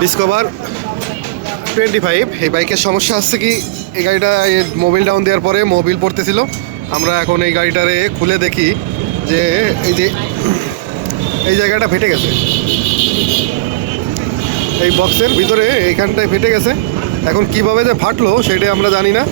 Discover 25। এই বাইকের সমস্যা হচ্ছে কি, এই গাড়িটা মোবিল ডাউন দেওয়ার পরে মোবিল পড়তেছিল। আমরা এখন এই গাড়িটারে খুলে দেখি যে এই জায়গাটা ফেটে গেছে, এই বক্সের ভিতরে এইখানটায় ফেটে গেছে। এখন কিভাবে যে ফাটলো সেটা আমরা জানি না,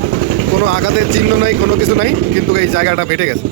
কোনো আঘাতের চিহ্ন নাই, কোনো কিছু নাই, কিন্তু এই জায়গাটা ফেটে গেছে।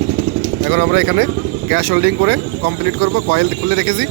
এখন আমরা এখানে গ্যাস হোল্ডিং করে কমপ্লিট করব। কয়েল খুলে রেখেছি,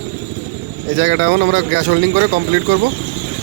এই জায়গাটা এখন আমরা গ্যাস হোল্ডিং করে কমপ্লিট করব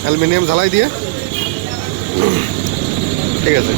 অ্যালুমিনিয়াম ঝালাই দিয়ে। ঠিক আছে,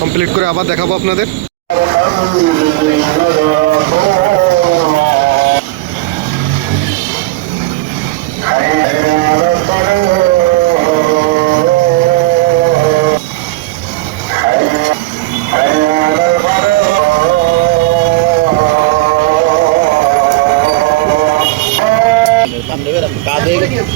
কমপ্লিট করে আবার দেখাবো আপনাদের।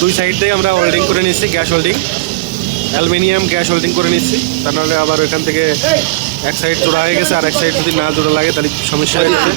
দুই সাইড দিয়ে আমরা হোল্ডিং করে নিচ্ছি, gas holding, aluminium gas holding করে নিচ্ছি। তা নাহলে আবার ওইখান থেকে এক সাইড জোড়া হয়ে গেছে, আর এক সাইড যদি না জোড়া লাগে তাহলে সমস্যা হয়ে যাচ্ছে।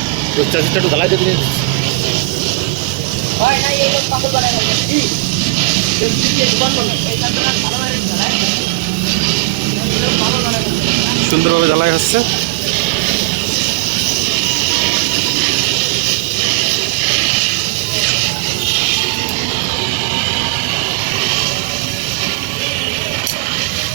সুন্দরভাবে জ্বালাই হচ্ছে।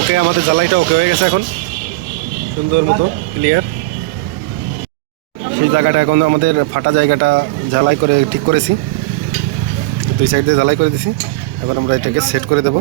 ওকে, আমাদের জ্বালাইটা ওকে হয়ে গেছে, এখন সুন্দর মতো ক্লিয়ার। সেই জায়গাটা এখন আমাদের ফাটা জায়গাটা ঝালাই করে ঠিক করেছি, দুই সাইড দিয়ে ঝালাই করে দিছি। এবার আমরা এটাকে সেট করে দেব,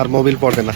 আর মোবিল পড়বে না।